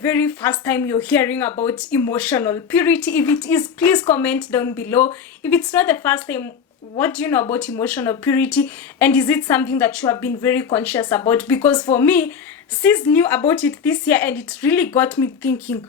very first time you're hearing about emotional purity? If it is, please comment down below. If it's not the first time, what do you know about emotional purity? And is it something that you have been very conscious about? Because for me, sis knew about it this year, and it really got me thinking,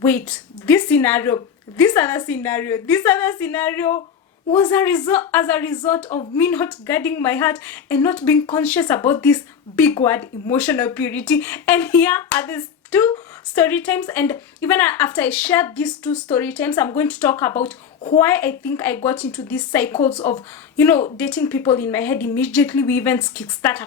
wait, this scenario, this other scenario, this other scenario was as a result of me not guarding my heart and not being conscious about this big word, emotional purity. And here are these two story times, and even after I share these two story times, I'm going to talk about why I think I got into these cycles of, dating people in my head immediately. We even kickstart a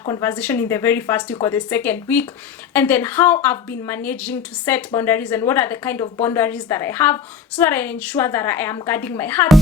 conversation in the very first week or the second week, and then how I've been managing to set boundaries and what are the kind of boundaries that I have so that I ensure that I am guarding my heart.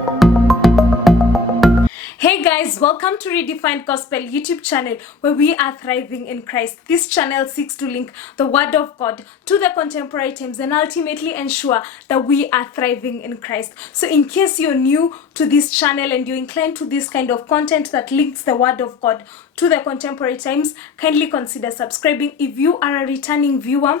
Hey guys, welcome to Redefined Gospel YouTube channel, where we are thriving in Christ. This channel seeks to link the Word of God to the contemporary times and ultimately ensure that we are thriving in Christ. So in case you're new to this channel and you're inclined to this kind of content that links the Word of God to the contemporary times, kindly consider subscribing. If you are a returning viewer,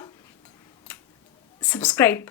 subscribe.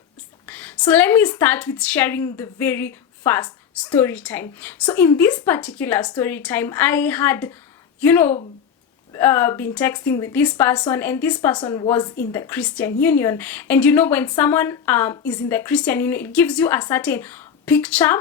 So let me start with sharing the very first story time. So in this particular story time, I had, been texting with this person, and this person was in the Christian Union. And when someone is in the Christian Union, it gives you a certain picture,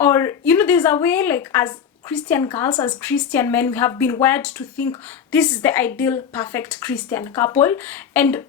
or there's a way, like, as Christian girls, as Christian men, we have been wired to think this is the ideal perfect Christian couple. And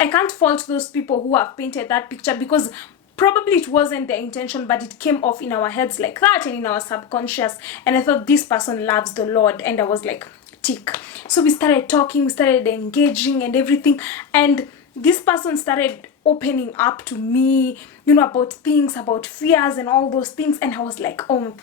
I can't fault those people who have painted that picture, because probably it wasn't their intention, but it came off in our heads like that and in our subconscious. And I thought, this person loves the Lord, and I was like, tick. So we started talking, we started engaging and everything, and this person started opening up to me, about things, about fears and all those things. And I was like, oh,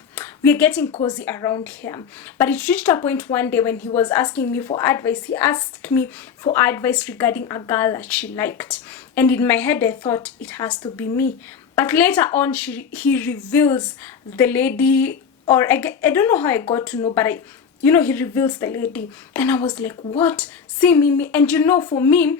we're getting cozy around here. But it reached a point one day when he was asking me for advice. He asked me for advice regarding a girl that she liked. And in my head, I thought it has to be me. But later on, he reveals the lady, or I don't know how I got to know, but he reveals the lady. And I was like, what? See me. And for me,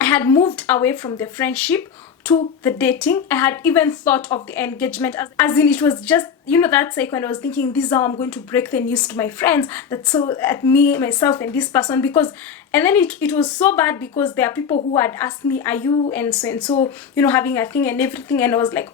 I had moved away from the friendship to the dating. I had even thought of the engagement as in it was just, that cycle. And I was thinking, this is how I'm going to break the news to my friends, that so at me, myself, and this person, because, and then it was so bad, because there are people who had asked me, are you and so, having a thing and everything. And I was like,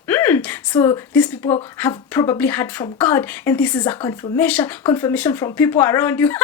so these people have probably heard from God, and this is a confirmation from people around you.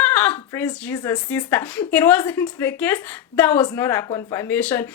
Praise Jesus, sister. It wasn't the case. That was not a confirmation.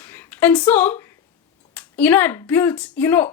And so, I'd built,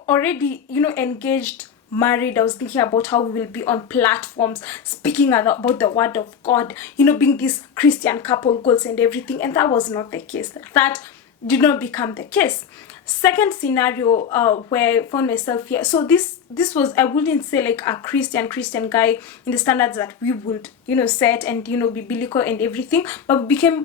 already, engaged, married. I was thinking about how we will be on platforms speaking about the Word of God, being this Christian couple goals and everything. And that was not the case. That did not become the case. Second scenario where I found myself here. So this was, I wouldn't say like a Christian guy in the standards that we would, set and, be biblical and everything. But we became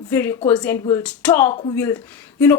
very cozy, and we'll talk, we will,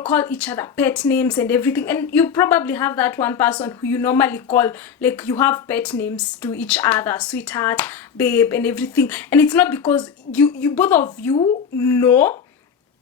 call each other pet names and everything. And you probably have that one person who you normally call, like, you have pet names to each other, sweetheart, babe, and everything. And it's not because you both of you know,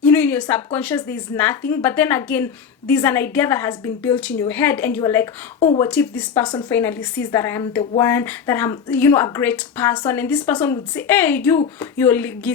in your subconscious there's nothing, but then again there's an idea that has been built in your head, and you're like, oh, what if this person finally sees that I am the one, that I'm a great person, and this person would say, hey, you're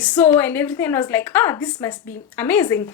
so and everything. And I was like, this must be amazing.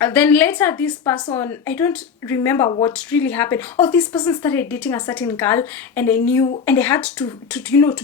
And then later, this person, I don't remember what really happened. Oh, this person started dating a certain girl, and I knew, and I had to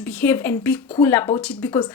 behave and be cool about it, because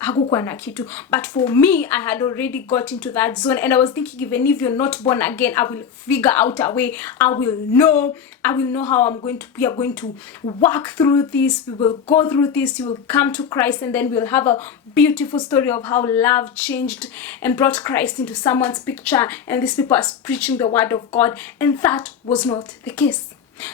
hakukuwa na kitu. But for me, I had already got into that zone, and I was thinking, even if you're not born again, I will figure out a way. I will know how we are going to work through this. We will go through this. You will come to Christ, and then we'll have a beautiful story of how love changed and brought Christ into someone's picture, and these people are preaching the Word of God. And that was not the case.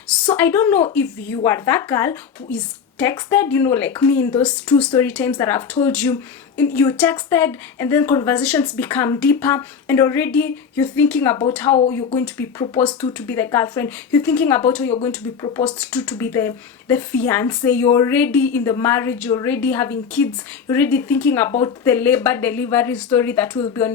So I don't know if you are that girl who is texted, like me in those 2 story times that I've told you. You texted, and then conversations become deeper, and already you're thinking about how you're going to be proposed to be the girlfriend. You're thinking about how you're going to be proposed to be the fiance. You're already in the marriage. You're already having kids. You're already thinking about the labor delivery story that will be on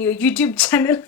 your YouTube channel.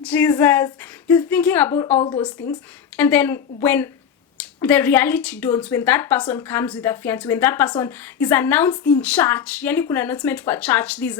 Jesus, you're thinking about all those things, and then when the reality dawns, when that person comes with a fiance, when that person is announced in church, yani kuna announcement kwa church, this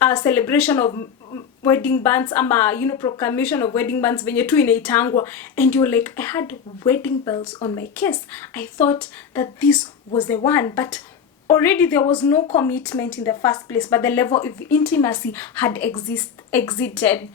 a celebration of wedding bands, ama proclamation of wedding bands venye tu inaitangwa, and you're like, I had wedding bells on my case. I thought that this was the one, but already there was no commitment in the first place, but the level of intimacy had exceeded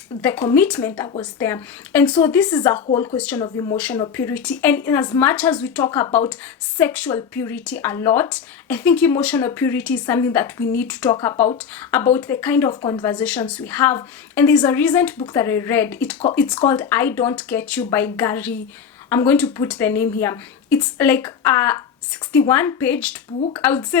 the commitment that was there. And so this is a whole question of emotional purity, and in as much as we talk about sexual purity a lot, I think emotional purity is something that we need to talk about the kind of conversations we have. And there's a recent book that I read, it's called I Don't Get You by Gary. I'm going to put the name here. It's like a 61-paged book. I would say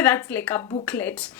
that's like a booklet.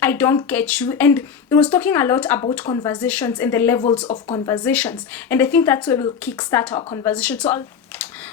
I Don't Get You, and it was talking a lot about conversations and the levels of conversations, and I think that's where we'll kickstart our conversation.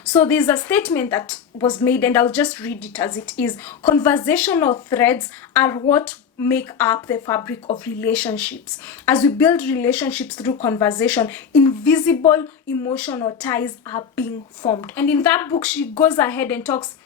So there's a statement that was made, and I'll just read it as it is. Conversational threads are what make up the fabric of relationships. As we build relationships through conversation, invisible emotional ties are being formed. And in that book, she goes ahead and talks,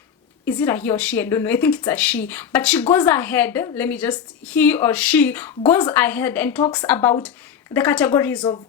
is it a he or she? I don't know. I think it's a she. But she goes ahead, he or she goes ahead and talks about the categories of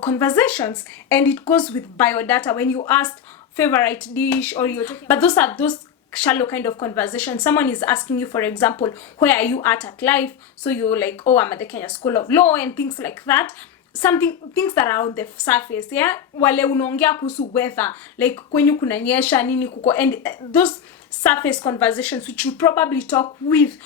conversations. And it goes with biodata. When you asked favorite dish, or you're talking, but those are those shallow kind of conversations. Someone is asking you, for example, where are you at life? So you're like, oh, I'm at the Kenya School of Law, and things like that. Things that are on the surface, yeah. Wale unaongea kuhusu weather, like kwenye kunanyesha nini kuko, and those surface conversations which you probably talk with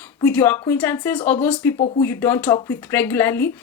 your acquaintances or those people who you don't talk with regularly.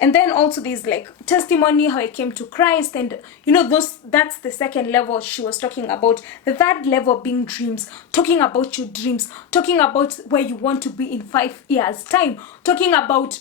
And then also there's like testimony, how I came to Christ, and that's the second level she was talking about. The third level being dreams, talking about your dreams, talking about where you want to be in 5 years time, talking about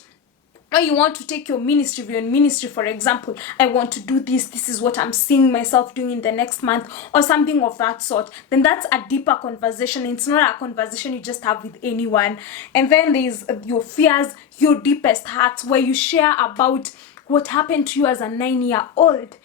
or you want to take your ministry, for example, I want to do this is what I'm seeing myself doing in the next month, or something of that sort, then that's a deeper conversation. It's not a conversation you just have with anyone. And then there's your fears, your deepest hearts, where you share about what happened to you as a 9-year-old.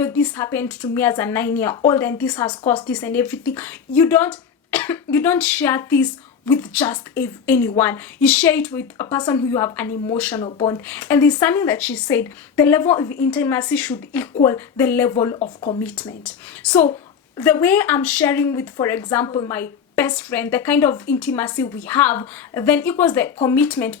This happened to me as a 9-year-old, and this has caused this and everything. You don't share this with just anyone. You share it with a person who you have an emotional bond. And there's something that she said, the level of intimacy should equal the level of commitment. So the way I'm sharing with, for example, my best friend, the kind of intimacy we have then equals the commitment,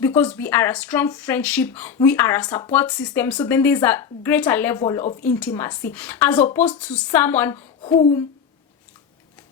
because we are a strong friendship, we are a support system. So then there's a greater level of intimacy, as opposed to someone who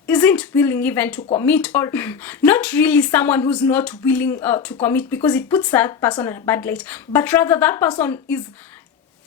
isn't willing even to commit, or not really someone who's not willing to commit, because it puts that person in a bad light, but rather that person is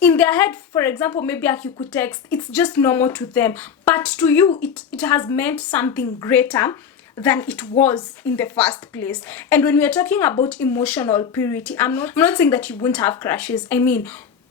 in their head. For example, maybe like you could text, it's just normal to them, but to you it has meant something greater than it was in the first place. And when we are talking about emotional purity, I'm not saying that you won't have crushes. I mean,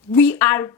we are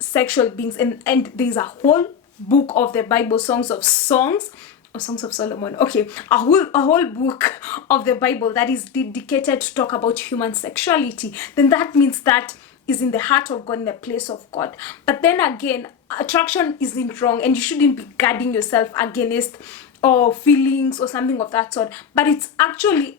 sexual beings, and there's a whole book of the Bible, Songs of Solomon. Okay, a whole book of the Bible that is dedicated to talk about human sexuality. Then that means that is in the heart of God, in the place of God. But then again, attraction isn't wrong, and you shouldn't be guarding yourself against or feelings or something of that sort, but it's actually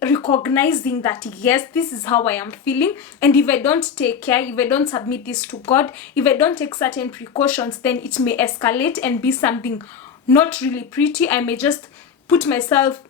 recognizing that yes, this is how I am feeling, and if I don't take care, if I don't submit this to God, if I don't take certain precautions, then it may escalate and be something not really pretty. I may just put myself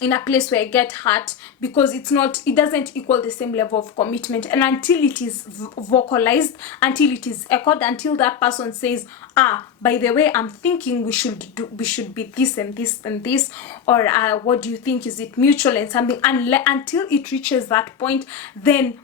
in a place where I get hurt, because it doesn't equal the same level of commitment. And until it is vocalized, until it is echoed, until that person says, by the way, I'm thinking we should be this and this and this, or what do you think, is it mutual and something, until it reaches that point, then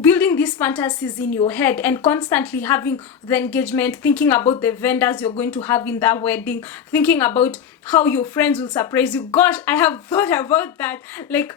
building these fantasies in your head and constantly having the engagement, thinking about the vendors you're going to have in that wedding, thinking about how your friends will surprise you. Gosh, I have thought about that. Like,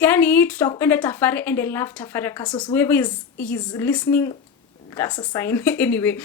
yani tutakwenda Tafari, and I love Tafari Castle. Whoever is listening, that's a sign. Anyway,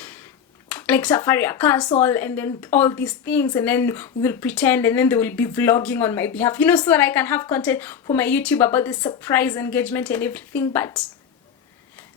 like Tafari Castle, and then all these things, and then we will pretend, and then they will be vlogging on my behalf, so that I can have content for my YouTube about the surprise engagement and everything. But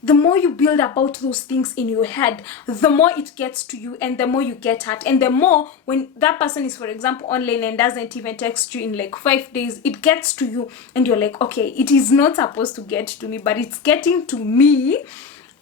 the more you build about those things in your head, the more it gets to you, and the more you get hurt, and the more when that person is, for example, online and doesn't even text you in like 5 days, it gets to you, and you're like, okay, it is not supposed to get to me, but it's getting to me.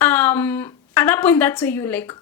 At that point, that's where you're like,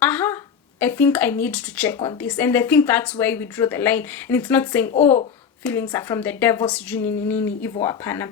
I think I need to check on this. And I think that's why we draw the line. And it's not saying, oh, feelings are from the devil, evil apana.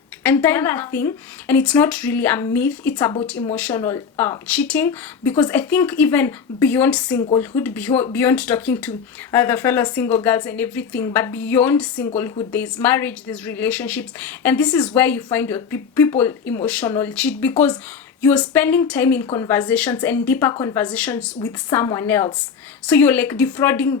And the other thing, and it's not really a myth, it's about emotional cheating, because I think even beyond singlehood, beyond talking to the fellow single girls and everything, but beyond singlehood, there's marriage, there's relationships, and this is where you find your people emotional cheat, because you're spending time in conversations and deeper conversations with someone else. So you're like defrauding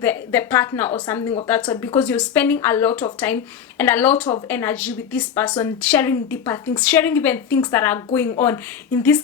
the partner or something of that sort, because you're spending a lot of time and a lot of energy with this person, sharing deeper things, sharing even things that are going on in this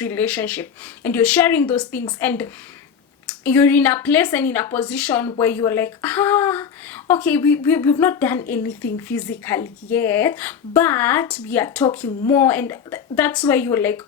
relationship. And you're sharing those things, and you're in a place and in a position where you're like, okay, we've not done anything physical yet, but we are talking more, and that's where you're like,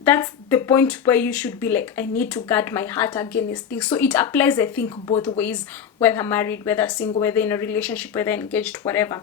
that's the point where you should be like, I need to guard my heart against this. So it applies, I think, both ways, whether married, whether single, whether in a relationship, whether engaged, whatever.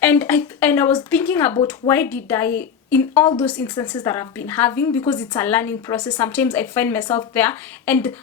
And I was thinking about, why did I, in all those instances that I've been having, because it's a learning process, sometimes I find myself there, and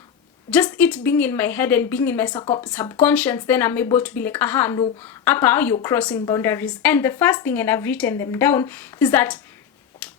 just it being in my head and being in my subconscious, then I'm able to be like, no, you're crossing boundaries. And the first thing, and I've written them down, is that,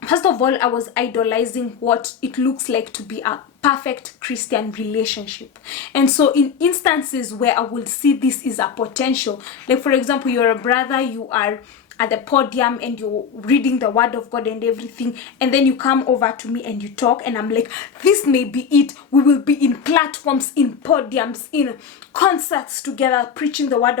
first of all, I was idolizing what it looks like to be a perfect Christian relationship. And so in instances where I will see this is a potential, like for example, you're a brother, you are at the podium and you're reading the word of God and everything, and then you come over to me and you talk, and I'm like, this may be it. We will be in platforms, in podiums, in concerts together, preaching the word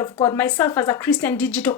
of God, myself as a Christian digital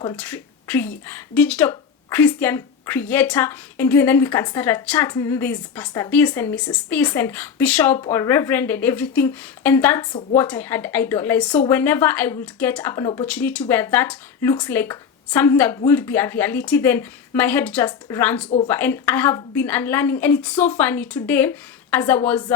Christian creator, and then we can start a chat, and there's Pastor this and Mrs. this and Bishop or Reverend and everything. And that's what I had idolized. So whenever I would get up an opportunity where that looks like something that would be a reality, then my head just runs over. And I have been unlearning, and it's so funny. Today as I was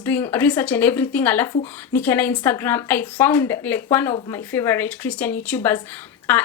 doing research and everything, alafu nikena Instagram, I found like one of my favorite Christian YouTubers,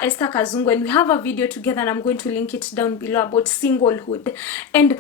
Esther Kazungu, and we have a video together, and I'm going to link it down below, about singlehood. And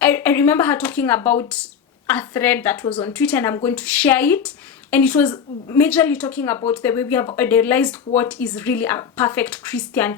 I remember her talking about a thread that was on Twitter, and I'm going to share it. And it was majorly talking about the way we have idealized what is really a perfect Christian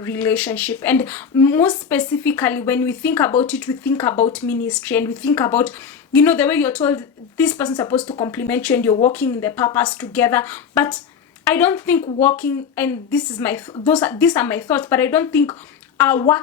relationship. And most specifically, when we think about it, we think about ministry, and we think about, the way you're told this person's supposed to compliment you, and you're walking in the purpose together. But I don't think walking, and these are my thoughts, but I don't think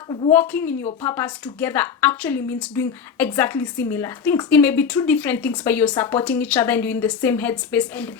walking in your purpose together actually means doing exactly similar things. It may be two different things, but you're supporting each other and you're in the same headspace, and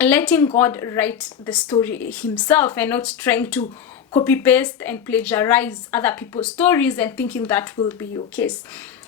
letting God write the story himself, and not trying to copy paste and plagiarize other people's stories and thinking that will be your case.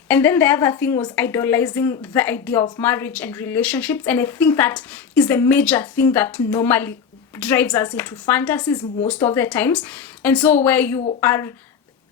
And then the other thing was idolizing the idea of marriage and relationships. And I think that is a major thing that normally drives us into fantasies most of the times. And so where you are,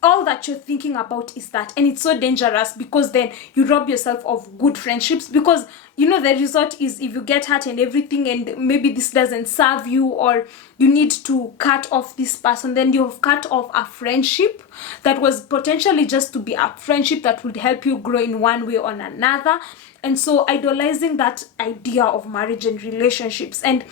all that you're thinking about is that, and it's so dangerous, because then you rob yourself of good friendships, because the result is, if you get hurt and everything, and maybe this doesn't serve you, or you need to cut off this person, then you've cut off a friendship that was potentially just to be a friendship that would help you grow in one way or another. And so idolizing that idea of marriage and relationships. And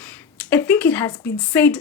I think it has been said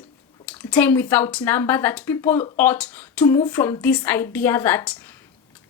time without number that people ought to move from this idea that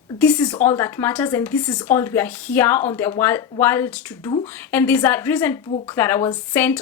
this is all that matters and this is all we are here on the world to do. And there's a recent book that I was sent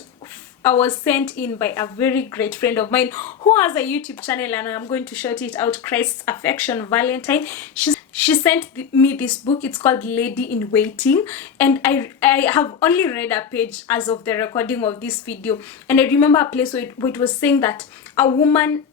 I was sent in by a very great friend of mine who has a YouTube channel, and I'm going to shout it out, Christ's Affection Valentine. She sent me this book. It's called Lady in Waiting, and I have only read a page as of the recording of this video, and I remember a place where it was saying that a woman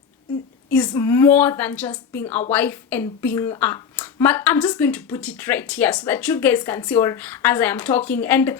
is more than just being a wife and being a... I'm just going to put it right here so that you guys can see, or as I am talking, and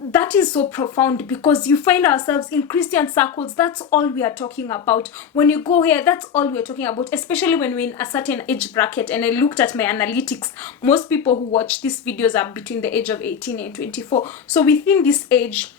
that is so profound, because you find ourselves in Christian circles, that's all we are talking about. When you go here, that's all we are talking about, especially when we're in a certain age bracket. And I looked at my analytics. Most people who watch these videos are between the age of 18 and 24. So within this age,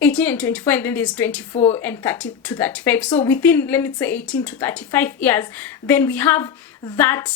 18 and 24, and then there's 24 and 30 to 35. So within, let me say, 18 to 35 years, then we have that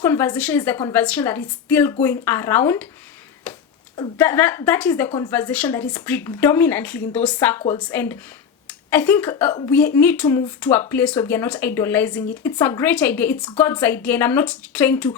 conversation is the conversation that is still going around. That is the conversation that is predominantly in those circles. And I think we need to move to a place where we are not idolizing it. It's a great idea. It's God's idea, and I'm not trying to,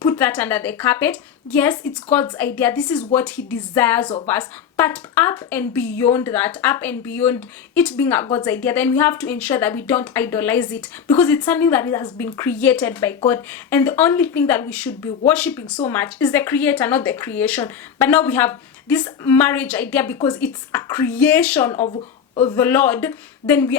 put that under the carpet. Yes, it's God's idea. This is what he desires of us. But up and beyond that, up and beyond it being a God's idea, then we have to ensure that we don't idolize it, because it's something that has been created by God. And the only thing that we should be worshiping so much is the creator, not the creation. But now we have this marriage idea because it's a creation of the Lord, then we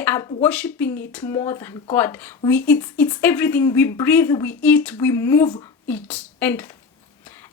are worshiping it more than God. It's everything. We breathe, we eat, we move it. And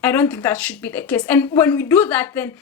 I don't think that should be the case. And when we do that, then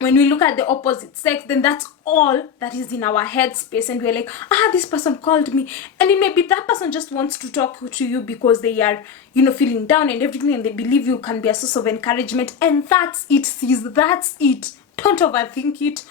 when we look at the opposite sex, then that's all that is in our head space, and we're like, this person called me, and it may be that person just wants to talk to you because they are, feeling down and everything, and they believe you can be a source of encouragement, and that's it, sis. That's it. Don't overthink it.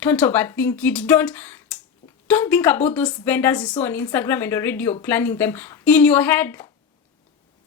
Don't overthink it. Don't think about those vendors you saw on Instagram and already you're planning them in your head.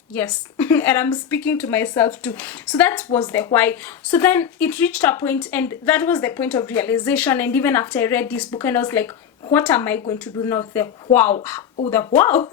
Yes. And I'm speaking to myself too. So that was the why. So then it reached a point, and that was the point of realization. And even after I read this book, and I was like, what am I going to do now? The wow. Oh, the wow.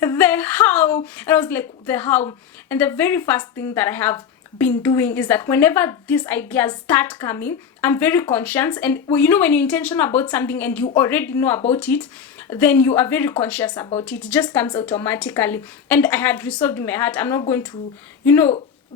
The how. And I was like, the how. And the very first thing that I have been doing is that whenever these ideas start coming, I'm very conscious. And when you're intentional about something and you already know about it, then you are very conscious about it. It just comes automatically. And I had resolved in my heart, I'm not going to,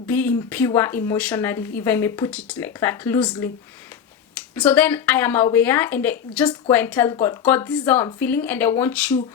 be impure emotionally, if I may put it like that, loosely. So then I am aware, and I just go and tell God, this is how I'm feeling, and I want you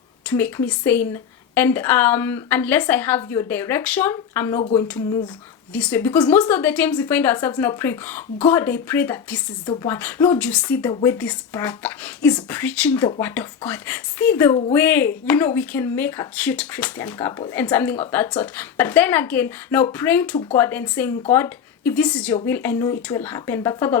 to make me sane. And unless I have your direction, I'm not going to move this way. Because most of the times we find ourselves now praying, God, I pray that this is the one. Lord, you see the way this brother is preaching the word of God. See the way, we can make a cute Christian couple and something of that sort. But then again, now praying to God and saying, God, if this is your will, I know it will happen. But Father,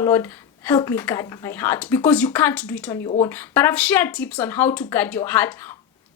Lord, help me guard my heart, because you can't do it on your own. But I've shared tips on how to guard your heart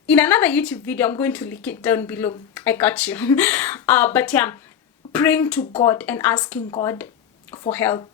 in another YouTube video. I'm going to link it down below. I got you. But yeah, praying to God and asking God for help.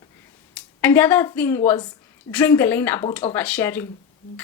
And the other thing was drawing the line about oversharing.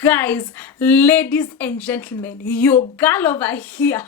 Guys, ladies and gentlemen, your girl over here,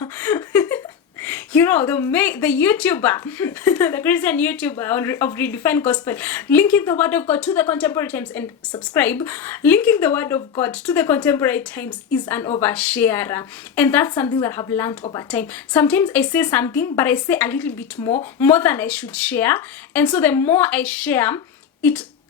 the YouTuber, the Christian YouTuber of Redefined Gospel, linking the word of God to the contemporary times, and subscribe, linking the word of God to the contemporary times is an oversharer. And that's something that I've learned over time. Sometimes I say something, but I say a little bit more than I should share. And so the more I share,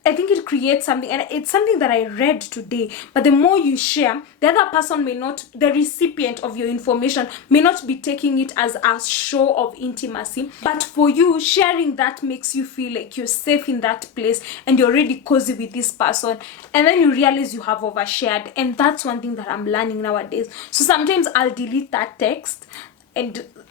I think it creates something, and it's something that I read today. But the more you share, the other person the recipient of your information may not be taking it as a show of intimacy. But for you, sharing that makes you feel like you're safe in that place and you're already cozy with this person. And then you realize you have overshared. And that's one thing that I'm learning nowadays. So sometimes I'll delete that text, and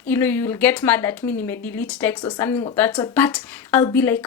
you'll get mad at me, may delete text or something of that sort. But I'll be like,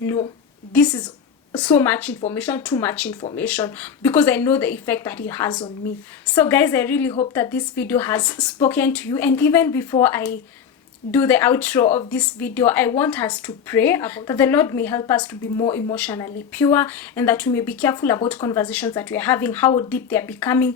no, this is so much information, too much information, because I know the effect that it has on me. So guys, I really hope that this video has spoken to you. And even before I do the outro of this video, I want us to pray about that the Lord may help us to be more emotionally pure, and that we may be careful about conversations that we are having, how deep they are becoming,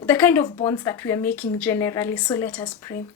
the kind of bonds that we are making generally. So let us pray.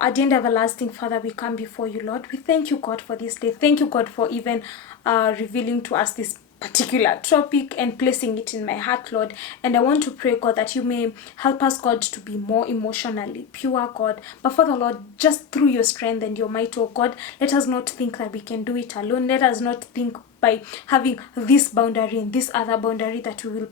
Our dear and everlasting Father, we come before you, Lord. We thank you, God, for this day. Thank you, God, for even revealing to us this particular topic and placing it in my heart, Lord. And I want to pray, God, that you may help us, God, to be more emotionally pure, God. But Father, Lord, just through your strength and your might, oh God, let us not think that we can do it alone. Let us not think by having this boundary and this other boundary that we will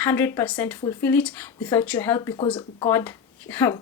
100% fulfill it without your help, because God,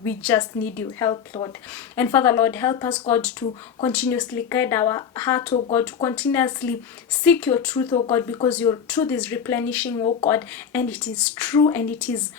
we just need your help, Lord. And Father, Lord, help us, God, to continuously guide our heart, oh God, to continuously seek your truth, oh God, because your truth is replenishing, oh God, and it is true and it is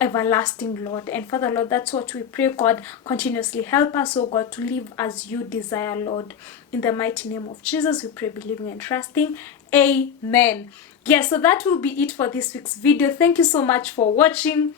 everlasting, Lord. And Father, Lord, that's what we pray, God. Continuously help us, oh God, to live as you desire, Lord. In the mighty name of Jesus, we pray, believing and trusting. Amen. Yes, so that will be it for this week's video. Thank you so much for watching.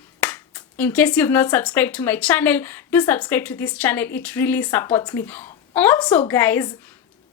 In case you've not subscribed to my channel, do subscribe to this channel. It really supports me. Also, guys,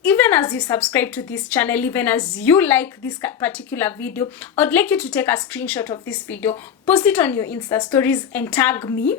even as you subscribe to this channel, even as you like this particular video, I'd like you to take a screenshot of this video, post it on your Insta stories and tag me,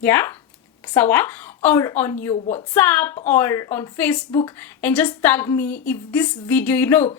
yeah, sawa, or on your WhatsApp or on Facebook, and just tag me if this video,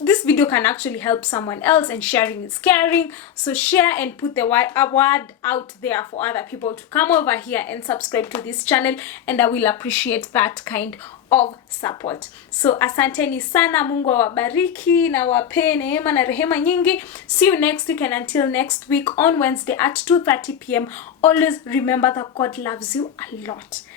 this video can actually help someone else, and sharing is caring. So share and put the word out there for other people to come over here and subscribe to this channel, and I will appreciate that kind of support. So asanteni sana, Mungu awabariki na wape neema na rehema nyingi. See you next week, and until next week on Wednesday at 2:30 p.m. always remember that God loves you a lot.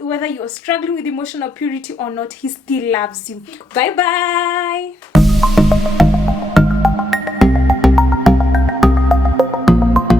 Whether you're struggling with emotional purity or not, he still loves you. Bye bye.